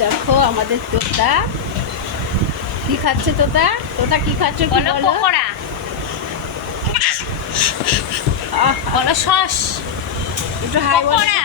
দেখো আমাদের তোতা কি খাচ্ছে। তোতা তোতা কি খাচ্ছে কি বলো? পকোড়া বলো, সস একটু হাই বলো। পকোড়া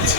সস।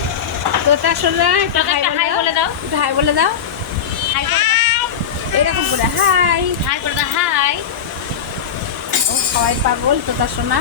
তোতা শোনা একটু তোতা একটা হাই বলে দাও। একটু হাই বলে দাও। হাই করে দাও, এরকম করে হাই। হাই করে দাও, হাই। ও সবাই পাগল তোতা সোনা,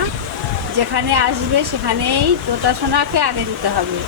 যেখানে আসবে সেখানেই তোতা সোনাকে আগে দিতে হবে।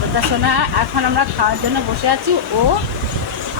তোতা সোনা এখন আমরা খাওয়ার জন্য বসে আছি, ও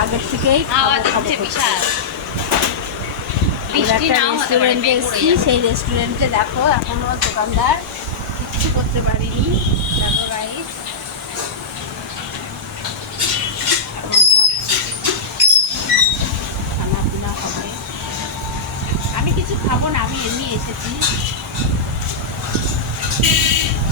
আগের থেকেই আওয়াজ খাবো হচ্ছে করছে। বিশাল। আমরা বৃষ্টি একটা নাও হতে পারে, রেস্টুরেন্টে মেঘ এসেছি, উড়ে যাবে। সেই রেস্টুরেন্টে দেখো এখনও দোকানদার কিচ্ছু করতে পারিনি। দেখো গাইস, এখন সব খানা পিনা হবে। আমি কিছু খাবো না, আমি এমনি এসেছি।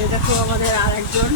এই দেখো আমাদের আরেকজন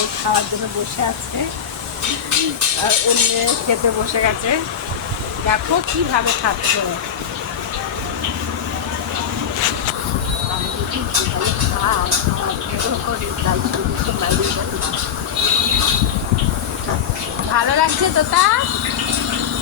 এই খাওয়ার জন্য বসে আছে, আর অন্য খেতে বসে গেছে। দেখো কিভাবে খাচ্ছে। ভালো লাগছে তোতা,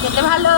খেতে ভালো,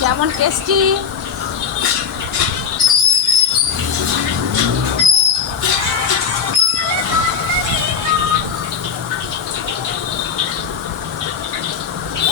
কেমন টেস্টি।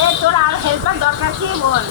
এই তোর আর হেল্পার দরকার কি বল?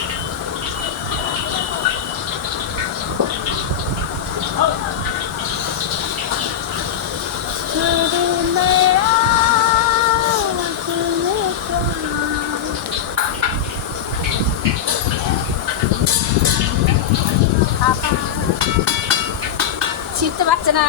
ছিঁড়তে পারছে না,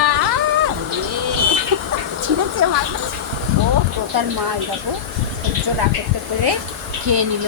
ছিঁড়েছে মাছ। ও তোতার মাছ দেখো চল এক একটা করে খেয়ে নিল।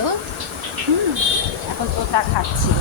এখন তোতা খাচ্ছে।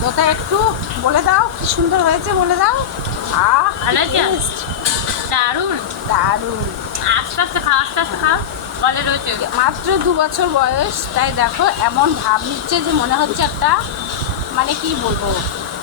তোতা একটু বলে দাও কি সুন্দর হয়েছে, বলে দাও। ভালো হয়েছে? দারুণ দারুণ। আস্তে আস্তে খাও, আস্তে আস্তে খাও, গলে রয়েছে। মাত্র 2 বছর বয়স, তাই দেখো এমন ভাব নিচ্ছে যে মনে হচ্ছে একটা, মানে কি বলবো,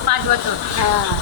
5 বছর। হ্যাঁ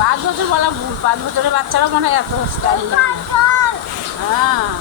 5 বছর বলা ভুল, 5 বছরের বাচ্চারা মনে হয় এত স্টাইল। হ্যাঁ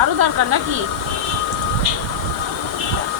আরও দরকার নাকি?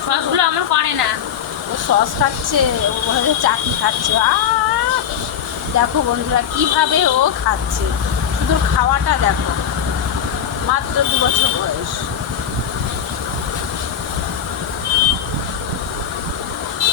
সসগুলো আমার করে না। ও সস খাচ্ছে, ও মনে হচ্ছে চাটনি খাচ্ছে। দেখো বন্ধুরা কিভাবে ও খাচ্ছে, শুধু খাওয়াটা দেখো। মাত্র 2 বছর বয়স।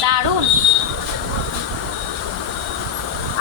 দারুণ।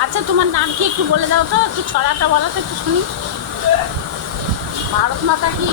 আচ্ছা তোমার নাম কি একটু বলে দাও তো, একটু ছড়াটা বলো তো একটু শুনি। ভারত মাতা কি?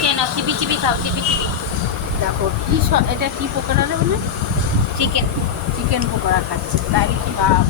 কেন চিপি চিপি খাও, চিপি চিপি। দেখো কি এটা কি পকোড়া রে মানে? চিকেন। চিকেন পকোড়া খাচ্ছে, তাই কি ভাব।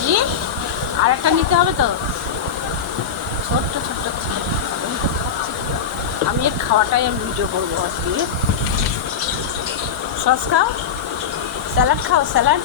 কি আর একটা নিতে হবে তো, ছোট্ট ছোট্ট ছিল। আমি এর খাওয়াটাই আমি ভিডিও করবো আজকে। সস খাও, স্যালাড খাও, স্যালাড।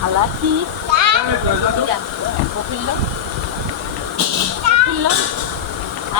ভালো আছি।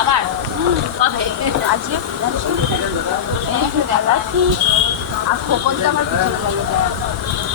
আবার কবে? আজকে ভালো আছি। আর খোকন তো আমার পিছনে লেগে যায়।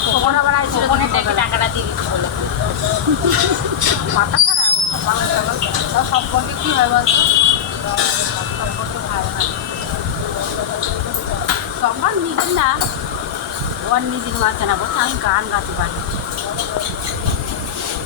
খোকন আবার আইছিল ওখানে থেকে টাকাটা দিয়ে দিচ্ছি বলে। মাথা খারাপ। তার সম্পর্কে কী হয় বলতো? সম্পর্কে ভালো হয়। সম্মান নিজের না, ওর নিজের মাঝে না, বলছে আমি গান গাতে পারি।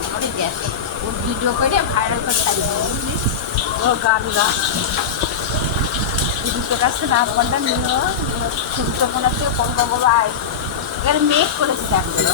আমাদের দেখে ওর ভিডিও করে ভাইরাল করে ছাড়ি দেবো, বুঝলি? ও গান গা দুটো কাছে নাম্বারটা নিল, ছবিটা মনে হচ্ছে কোন বলো আয় এখানে মেক করেছে দেখলো।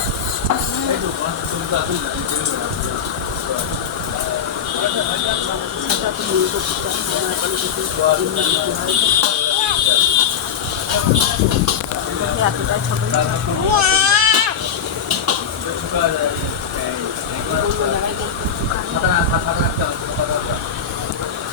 এতটাই ছোট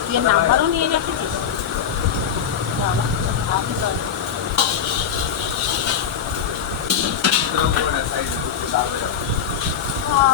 তুই নাম্বারও নিয়ে রেখেছিস।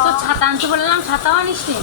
তো ছাতা আনতে বললাম, ছাতাও আনিস নি।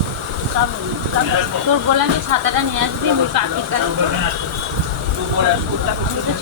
তোর বললাম যে ছাতাটা নিয়ে আসবি, ওই পাখির কাছে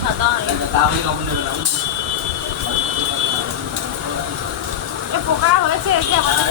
ছাতা পোকা হয়েছে। আছে এই যে আমাদের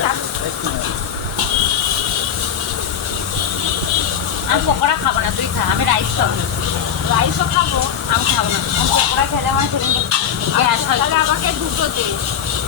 আমি পকোড়া খাবো না, তুই খা, আমি রাইস খাবো। রাইসও খাবো। আমি খাবো না, আমি পকোড়া খেলে আমার সেদিনকে গ্যাস হয়। তাহলে আমাকে দুটো দে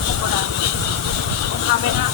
পকোড়া, ও খাবে না।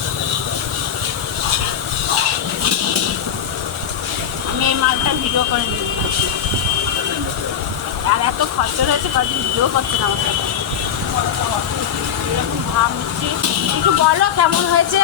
আমি এই মালটা ভিডিও করে নিই, আর এত খরচা হয়েছে কদিন ভিডিও করছে না আমার সাথে, এরকম ভাব নিচ্ছি। একটু বলো কেমন হয়েছে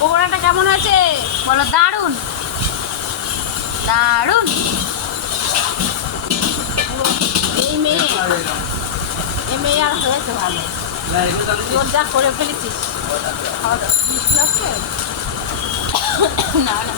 পকোড়াটা, কেমন হয়েছে বলো দারুণ দারুণ। এই মেয়ে আর হয়েছে ভালো, তোর যা করে ফেলেছিস। খাওয়া দাওয়া মিষ্টি আছে না না,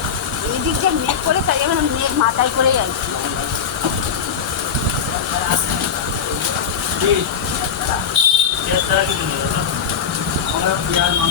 এই দিক দিয়ে মেঘ করে, তাই এখন মেঘ মাথায় করে যাচ্ছি।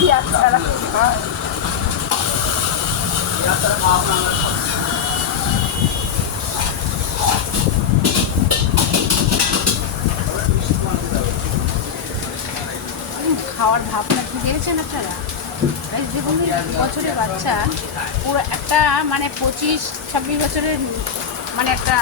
পেঁয়াজ ছাড়া হয়? খাওয়ার ভাবনা কি দেখেছেন আপনারা? এই দেখুন, বছরের বাচ্চা পুরো একটা মানে 25-26 বছরের মানে একটা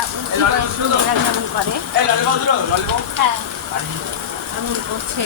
যেমন করে হ্যাঁ এমন করছে।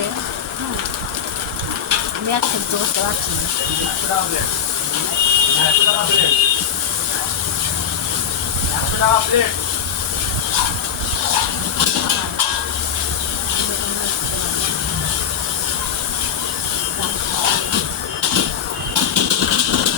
আমি আর সহ্য করতে পারছি না।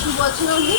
কি বলছিল উনি?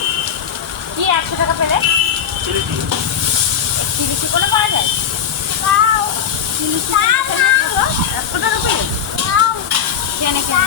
কি 100 টাকা পেলে চিলিশি করে পাওয়া যায়? 100 টাকা পেয়ে কেনে কেনে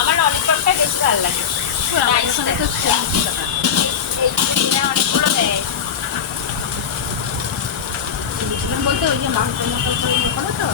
আমার ললিপপটা বেশি ভালো লাগে। আমাদের সঙ্গে তো 40 টাকা। এই চিকেনে অনেকগুলো দেয়। চিকেন বলতে ওই যে মাংসের মতো করে ইয়ে করো তো,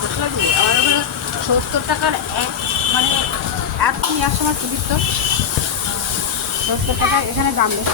মশলা দিয়ে। আমার ওখানে 70 টাকার এক মানে এক তুমি এক সময় চুলির তো 70 টাকা এখানে দাম বেশি।